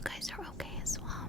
you guys are okay as well.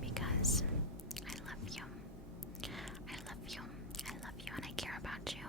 Because I love you. I love you. I love you and I care about you.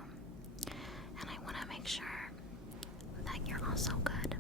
And I want to make sure that you're also good.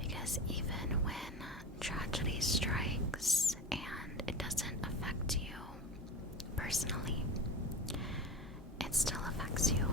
Because even when tragedy strikes and it doesn't affect you personally, it still affects you.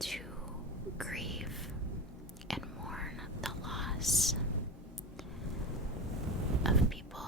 To grieve and mourn the loss of people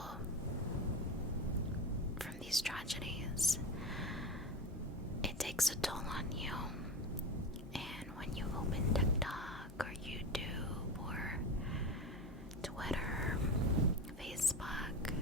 from these tragedies, it takes a toll on you. And when you open TikTok or YouTube or Twitter, Facebook,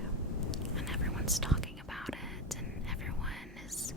and everyone's talking about it, and everyone is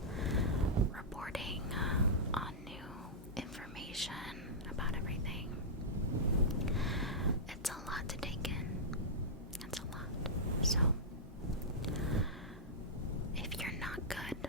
reporting on new information about everything, it's a lot to take in. It's a lot. So, if you're not good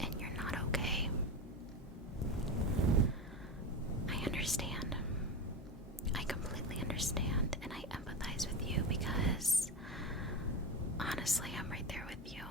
and you're not okay, I understand. I completely understand, and I empathize with you because honestly, I'm right there with you.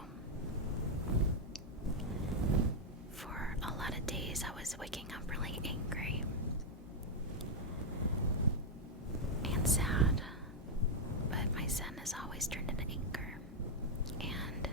For a lot of days, I was waking up really angry and sad, but my sadness always turned into anger, and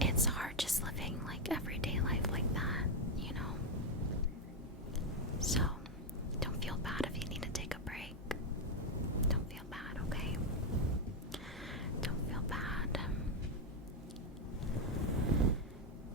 it's hard just living like everyday life like that, you know? So, don't feel bad if you need to take a break. Don't feel bad, okay? Don't feel bad.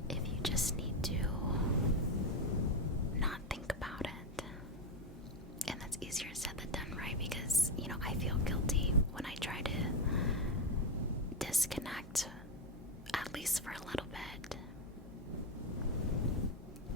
If you just need to not think about it. And that's easier said than done, right? Because, you know, I feel guilty when I try to disconnect, at least for a little bit.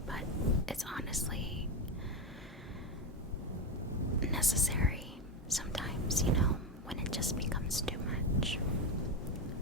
But it's honestly necessary sometimes, you know, when it just becomes too much.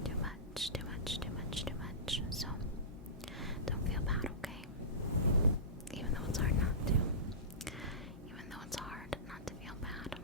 Too much, too much, too much, too much. So, don't feel bad, okay? Even though it's hard not to. Even though it's hard not to feel bad.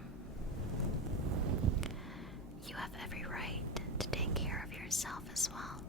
You have every right to take care of yourself as well,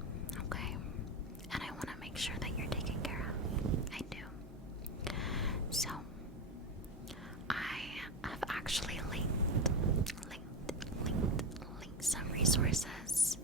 okay? And I want to make sure that you're taken care of. I do. So, I have actually linked some resources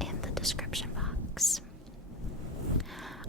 in the description box.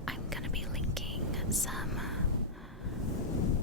I'm gonna be linking some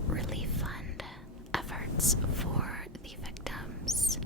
relief fund efforts for the victims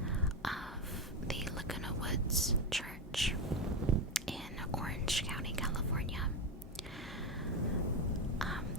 of the Laguna Woods Church in Orange County, California.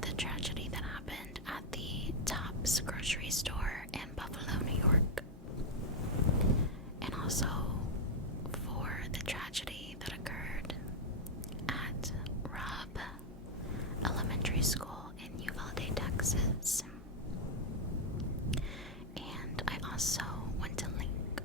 The tragedy that happened at the Tops grocery store in Buffalo, New York. And also for the tragedy that occurred at Robb Elementary School in Uvalde, Texas. And I also want to link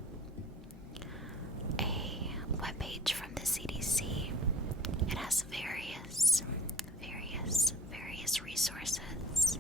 a webpage from the CDC. It has various resources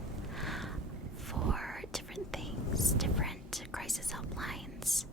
for different things, different crisis helplines.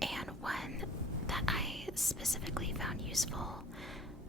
And one that I specifically found useful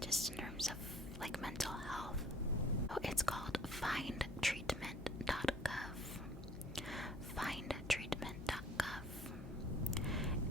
just in terms of like mental health. Oh, it's called findtreatment.gov. Findtreatment.gov.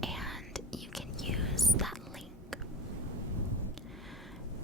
And you can use that link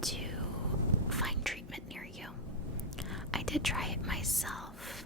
to find treatment near you. I did try it myself,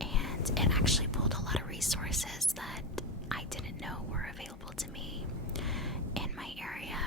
and it actually pulled a lot of resources that I didn't know were available to me in my area.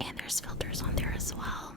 And there's filters on there as well.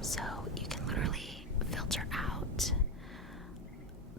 So you can literally filter out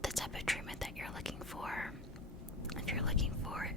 the type of treatment that you're looking for. If you're looking for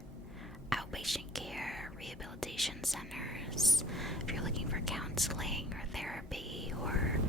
outpatient care, rehabilitation centers, if you're looking for counseling or therapy or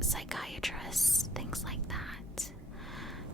psychiatrists, things like that,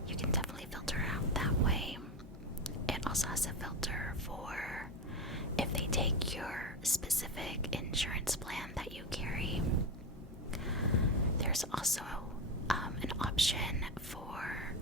you can definitely filter out that way. It also has a filter for if they take your specific insurance plan that you carry. there's also an option for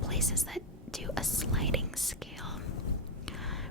places that do a sliding scale.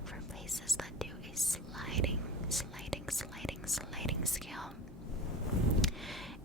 For places that do a sliding scale.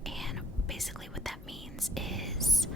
And basically what that means is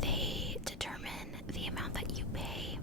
they determine the amount that you pay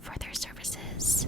for their services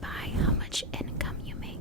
by how much income you make.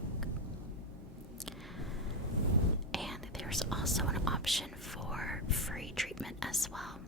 And there's also an option for free treatment as well.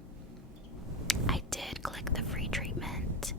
I did click the free treatment,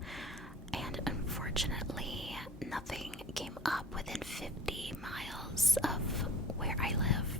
and unfortunately nothing came up within 50 miles of where I live.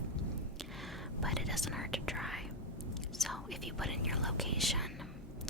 But it doesn't hurt to try. So if you put in your location,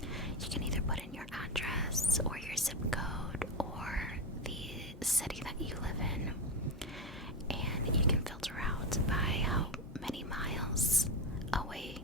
you can either put in your address or your zip code or the city that you live in, and you can filter out by how many miles away.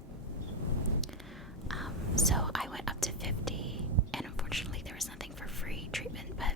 So I went up to 50, and unfortunately there was nothing for free treatment, but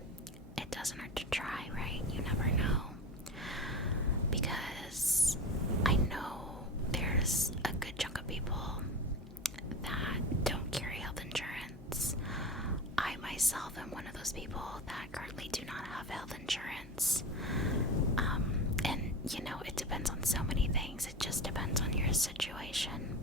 it doesn't hurt to try, right? You never know. Because I know there's a good chunk of people that don't carry health insurance. I myself am one of those people that currently do not have health insurance. And you know, it depends on so many things. It just depends on your situation.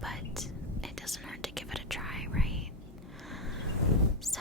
But it doesn't hurt to give it a try, right? So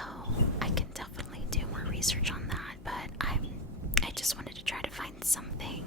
I can definitely do more research on that, but I just wanted to try to find something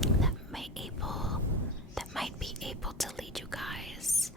that might be able to lead you guys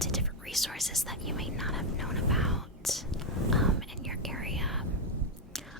to different resources that you may not have known about in your area.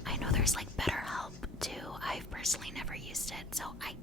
I know there's like BetterHelp too. I've personally never used it, so I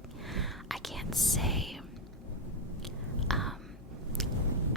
can't say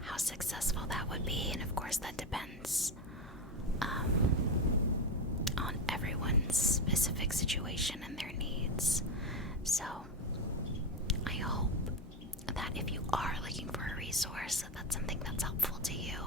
how successful that would be, and of course that depends on everyone's specific situation and their needs. So I hope that if you are looking for a resource, that's something that's helpful to you.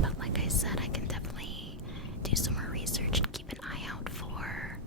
But like I said, I can definitely do some more research and keep an eye out for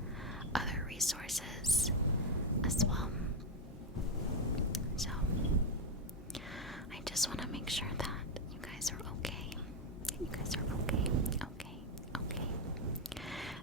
other resources as well. So I just want to make sure that you guys are okay. You guys are okay.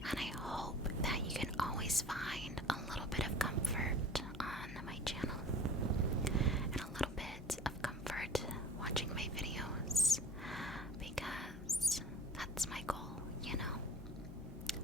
And I hope that you can always find a little bit of comfort on my channel and a little bit of comfort watching my videos, because that's my goal, you know.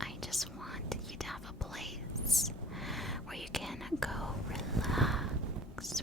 I just want you to have a place where you can go relax,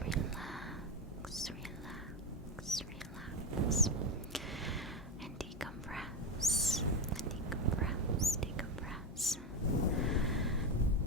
and decompress.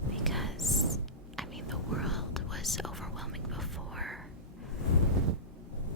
Because, I mean, the world was overwhelming before,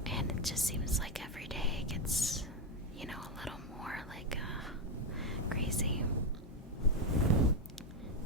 and it just seems like every day gets, you know, a little more like crazy.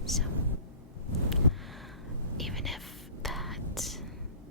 So, even if that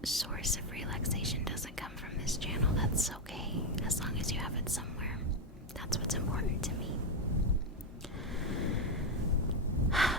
source of relaxation doesn't come from this channel, that's okay, as long as you have it somewhere. That's what's important to me.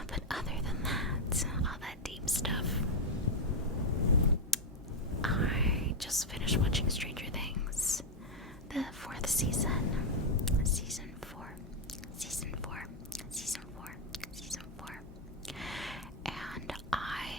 But other than that, all that deep stuff, I just finished watching Stranger Things, the 4th season, season 4, and I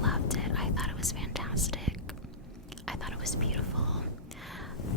loved it. I thought it was fantastic. I thought it was beautiful.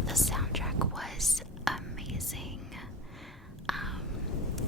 The soundtrack was amazing.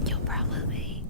You'll probably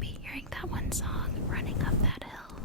be hearing that one song, Running Up That Hill.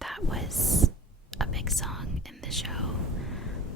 That was a big song in the show,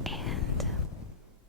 and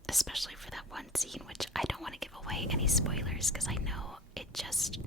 especially for that one scene, which I don't want to give away any spoilers because I know it just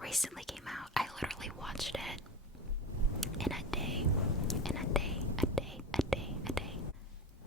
recently came out. I literally watched it in a day.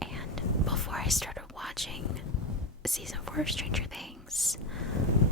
And before I started watching season 4 of Stranger Things,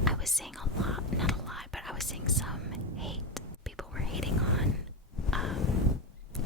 I was seeing not a lot, but I was seeing some hate. People were hating on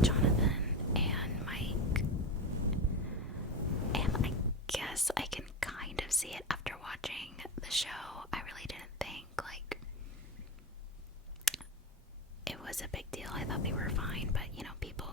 Jonathan and Mike, and I guess I can kind of see it after watching the show. I really didn't think like it was a big deal. I thought they were fine, but you know, people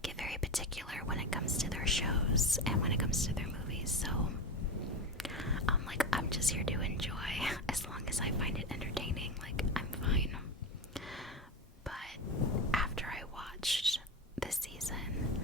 get very particular when it comes to their shows and when it comes to their movies. So I'm like, I'm just here to enjoy. As long as I find it entertaining, like, I'm fine. But after I watched this season,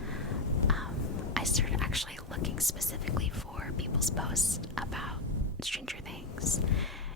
I started actually looking specifically for people's posts about Stranger Things,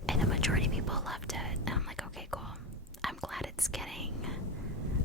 and the majority of people loved it. And I'm like, okay, cool. I'm glad it's getting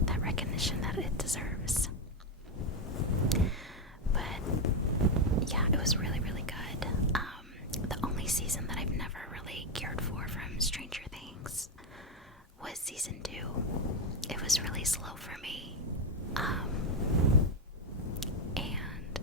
that recognition that it deserves. But yeah, it was really, really good. The only season that I've never really cared for from Stranger Things was season 2. It was really slow for me. And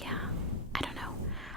yeah, I don't know.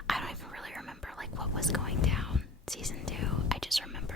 I don't even really remember like what was going down season 2. I just remember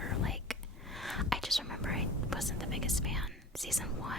I wasn't the biggest fan. Season 1,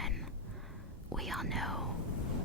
we all know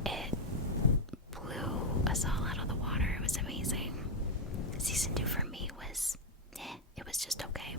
it blew us all out of the water. It was amazing. Season 2 for me was it was just okay.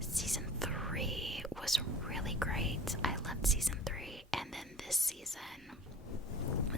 Season 3 was really great. I loved season 3, and then this season,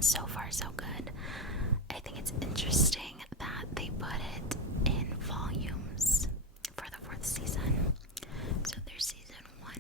so far so good. I think it's interesting that they put it in volumes for the 4th season. So there's season 1,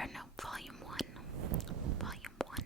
or no, volume 1, volume 1,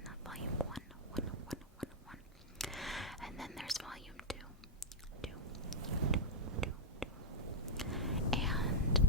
and then there's volume 2, and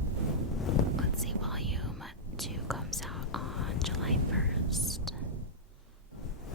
let's see, volume 2 comes out on July 1st.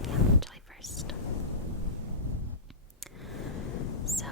Yeah, July 1st. So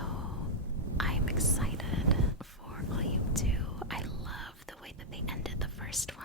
I'm excited for volume 2. I love the way that they ended the first one.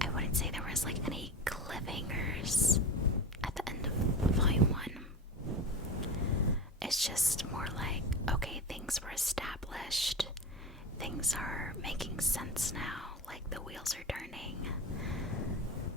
I wouldn't say there was like any cliffhangers at the end of volume 1. It's just more like, okay, things were established. Things are making sense now. Like the wheels are turning.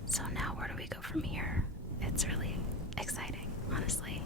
So now where do we go from here? It's really exciting, honestly.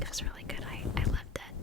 It was really good. I loved it.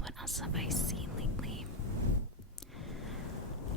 What else have I seen lately?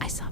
I saw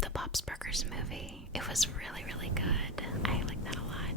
the Bob's Burgers movie. It was really, really good. I like that a lot.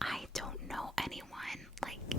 I don't know anyone like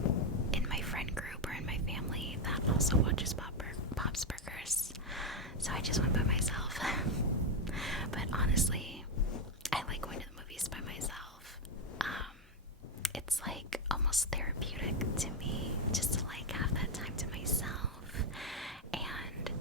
in my friend group or in my family that also watches Bob's Burgers. So I just went by myself. But honestly, I like going to the movies by myself. It's like almost therapeutic to me just to like have that time to myself and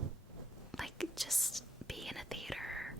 like just be in a theater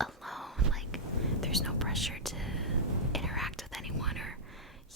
alone. Like there's no pressure to interact with anyone, or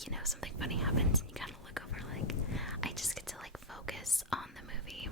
you know, something funny happens and you kind of look over. Like I just get to like focus on the movie.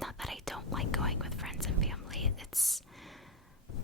Not that I don't like going with friends and family.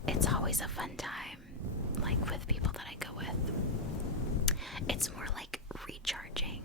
It's always a fun time, like with people that I go with. It's more like recharging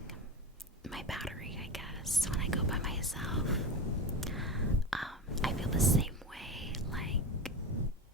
my battery, I guess, when I go by myself. I feel the same way like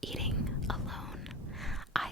eating alone. I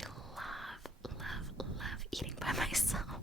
love eating by myself.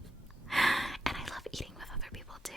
And I love eating with other people too.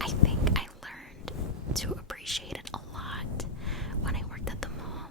I think I learned to appreciate it a lot when I worked at the mall.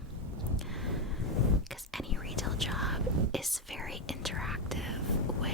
Because any retail job is very interactive with,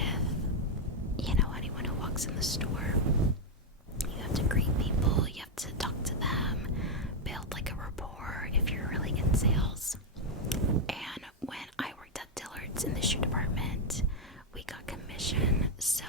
you know, anyone who walks in the store. You have to greet people, you have to talk to them, build like a rapport if you're really in sales. And when I worked at Dillard's in the shoe department, we got commission, so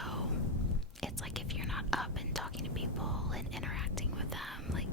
it's like if you're not up and talking to people and interacting with them, like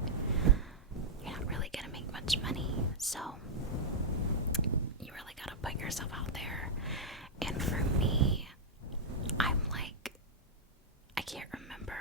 you're not really gonna make much money. So you really gotta put yourself out there. And for me, I'm like, I can't remember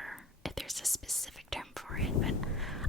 if there's a specific term for it, but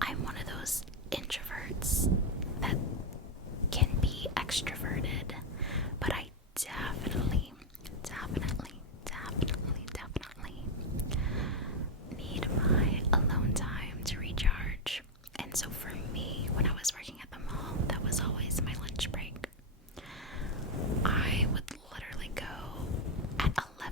I'm one of those introverts that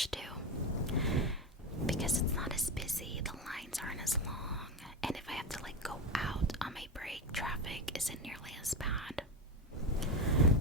lunch too, because it's not as busy, the lines aren't as long, and if I have to like go out on my break, traffic isn't nearly as bad.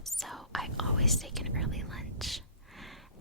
So I always take an early lunch.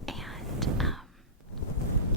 And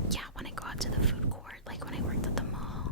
yeah, when I go out to the food court, like when I worked at the mall,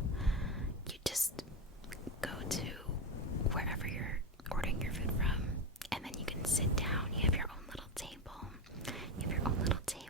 you just go to wherever you're ordering your food from, and then you can sit down. You have your own little table. You have your own little table,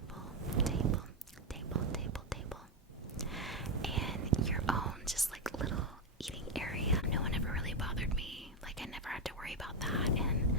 and your own just like little eating area. No one ever really bothered me. Like I never had to worry about that, and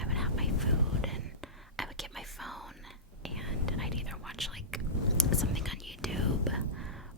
I would have my food, and I would get my phone, and I'd either watch like something on YouTube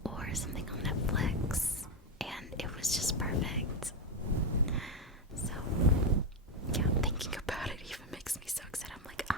or something on Netflix, and it was just perfect. So yeah, thinking about it even makes me so excited. I'm like, oh,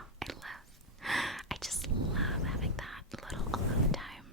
I just love having that little alone time.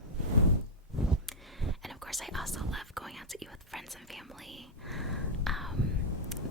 And of course I also love going out to eat with friends and family.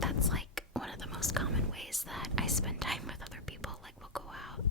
That's like one of the most common ways that I spend time with other people. Like we'll go out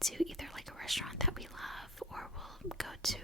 to either like a restaurant that we love, or we'll go to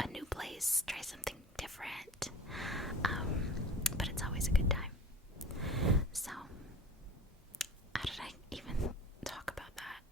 a new place, try something different. But it's always a good time. So how did I even talk about that?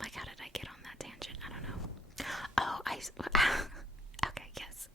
Like how did I get on that tangent? I don't know. Oh, okay, yes.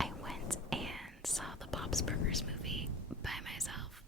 I went and saw the Bob's Burgers movie by myself.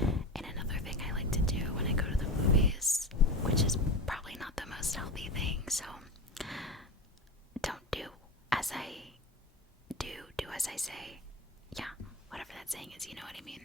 And another thing I like to do when I go to the movies, which is probably not the most healthy thing, so don't do as I do, do as I say. Yeah, whatever that saying is, you know what I mean.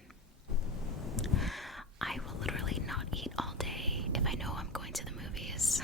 I will literally not eat all day if I know I'm going to the movies.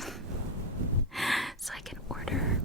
So I can order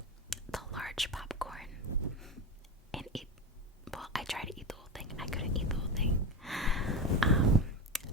the large popcorn and eat. Well, I try to eat the whole thing. I couldn't eat the whole thing.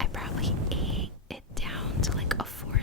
I probably ate it down to like a fourth.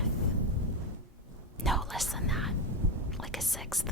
No, less than that. Like a sixth.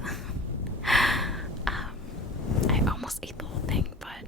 I almost ate the whole thing, but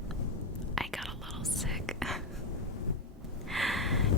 I got a little sick.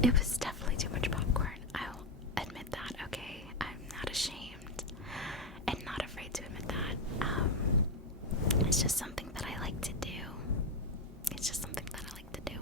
It was definitely too much popcorn. I'll admit that, okay? I'm not ashamed and not afraid to admit that. It's just something that I like to do. It's just something that I like to do.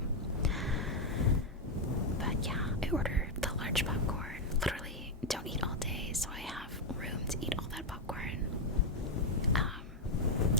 But yeah, I order the large popcorn. Literally don't eat all day, so I have room to eat all that popcorn.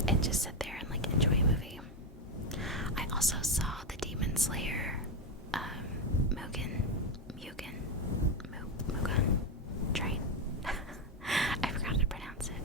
And just sit there and like enjoy a movie. I also saw the Demon Slayer Mugen Train. I forgot to pronounce it.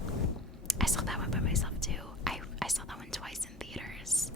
I saw that one by myself too. I saw that one twice in theaters.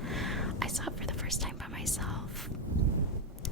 I saw it for the first time by myself,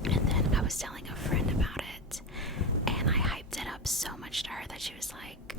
and then I was telling a friend about it, and I hyped it up so much to her that she was like,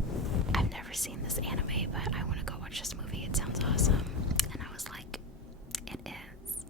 I've never seen this anime, but I want to go watch this movie. It sounds awesome. And I was like, it is.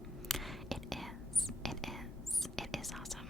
It is awesome.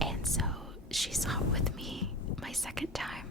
And so she saw it with me my second time,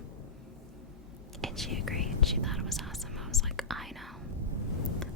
and she agreed. She thought it was awesome. I was like, I know.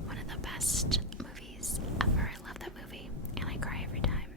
One of the best movies ever. I love that movie, and I cry every time.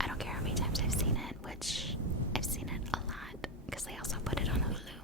I don't care how many times I've seen it, which I've seen it a lot because they also put it on Hulu.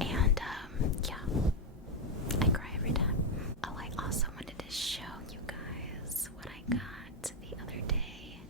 And yeah, I cry every time. Oh, I also wanted to show you guys what I got the other day.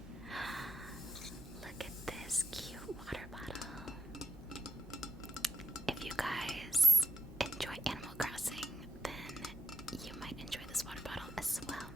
Look at this cute water bottle. If you guys enjoy Animal Crossing, then you might enjoy this water bottle as well.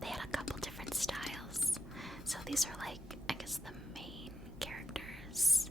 They had a couple different styles. So these are like, I guess, the main characters.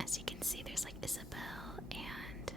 As you can see, there's like Isabelle and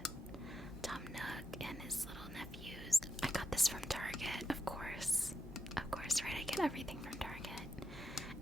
Tom Nook and his little nephews. I got this from Target, of course. Of course, right? I get everything from Target.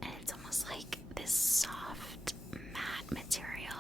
And it's almost like this soft, matte material.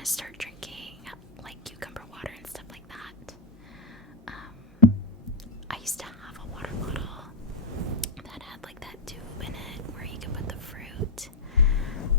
want to start drinking like cucumber water and stuff like that. I used to have a water bottle that had like that tube in it where you can put the fruit,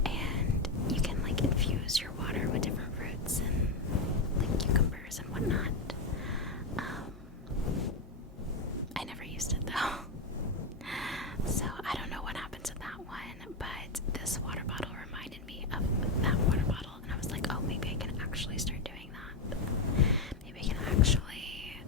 and you can like infuse your water with different fruits and like cucumbers and whatnot. I never used it though, so I don't know what happened to that one, but this water bottle reminded me of that water bottle, and I was like, oh, maybe I can actually start doing that. Maybe I can actually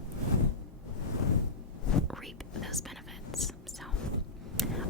reap those benefits. So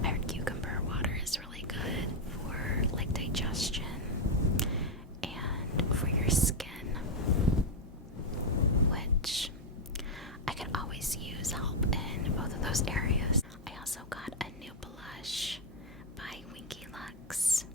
I heard cucumber water is really good for like digestion and for your skin, which I could always use help in both of those areas. I also got a new blush by Winky Lux.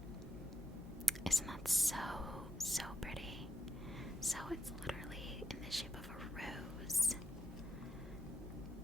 Isn't that so pretty? So it's literally in the shape of a rose.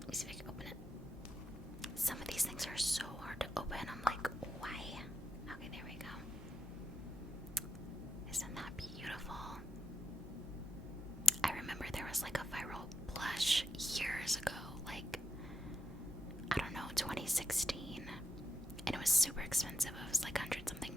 Let me see if I can open it. Some of these things are so hard to open. I'm like, why? Okay, there we go. Isn't that beautiful? I remember there was like a viral blush years ago, like, I don't know, 2016, and it was super expensive. It was like $100-something,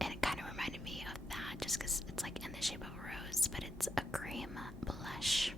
and it kind of reminded me of that just because it's like in the shape of a rose, but it's a cream blush,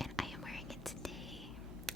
and I am wearing it today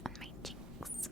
on my cheeks,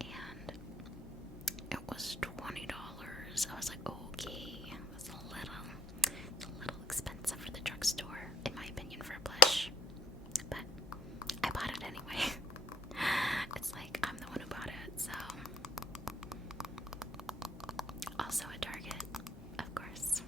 and it was $20. I was like, okay, that's it's a little expensive for the drugstore, in my opinion, for a blush, but I bought it anyway. It's like I'm the one who bought it, so. Also at Target, of course.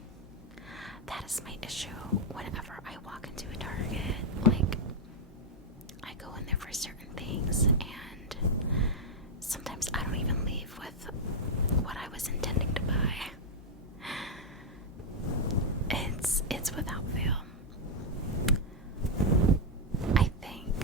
That is my issue whenever I walk into a Target. Like, I go in there for certain things, and sometimes I don't even leave with what I was intending to buy. It's without fail. I think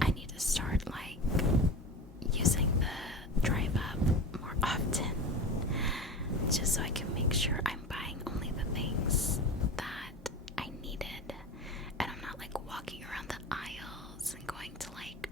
I need to start like using the drive up more often, just so I can make sure I'm buying only the things that I needed, and I'm not like walking around the aisles and going to like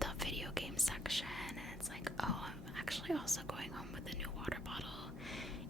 the video game section, and it's like, oh, I'm actually also going home with a new water bottle,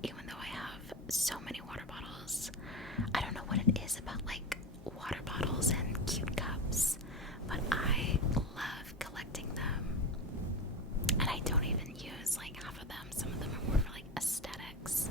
even though I have so many water bottles. I don't know what it is about like water bottles and cute cups, but I love collecting them, and I don't even use like half of them. Some of them are more for like aesthetics,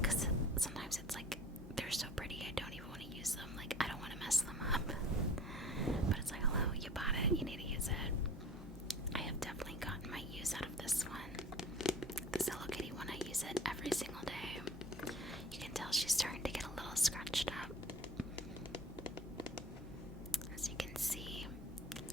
because sometimes it's like they're so pretty I don't even want to use them. Like, I don't want to mess them up, but it's like, hello, you bought it, you need to use it. I have definitely gotten my use out of this one. This Hello Kitty one, I use it every single day. You can tell she's starting to get a little scratched up. As you can see,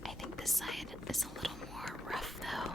I think this side is a little more rough though.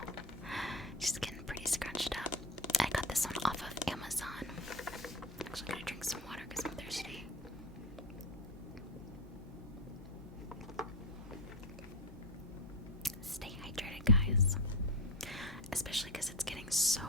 She's getting pretty scratched up. I got this one off of Amazon. I'm actually gonna drink some water because I'm thirsty. Stay hydrated, guys. Especially because it's getting so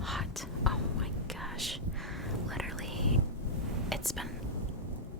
hot. Oh my gosh. Literally, it's been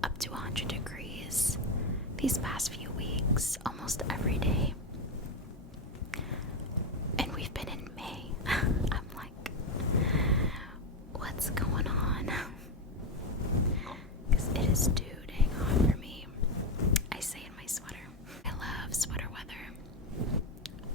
up to 100 degrees these past few weeks, almost every day. And we've been in May. I'm like, what's going on? Because it is too dang hot for me. I say in my sweater. I love sweater weather.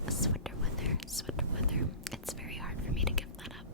Sweater weather. It's very hard for me to give that up.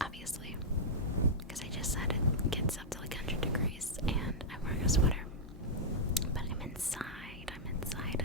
Obviously. Because I just said it gets up to like 100 degrees and I'm wearing a sweater. But I'm inside.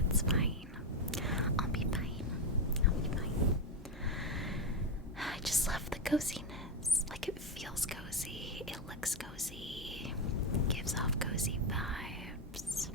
It's fine. I'll be fine. I just love the coziness. Like, it feels cozy. It looks cozy. Gives off cozy vibes.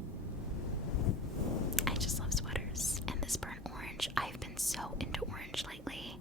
I just love sweaters. And this burnt orange. I've been so into orange lately.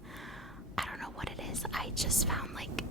I don't know what it is. I just found like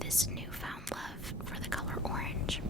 this newfound love for the color orange.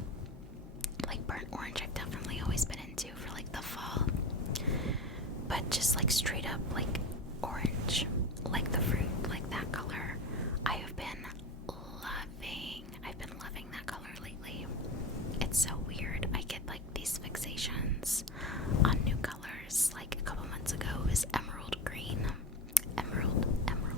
Like, burnt orange I've definitely always been into for like the fall. But just like straight up like orange, like the fruit, like that color.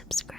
subscribe.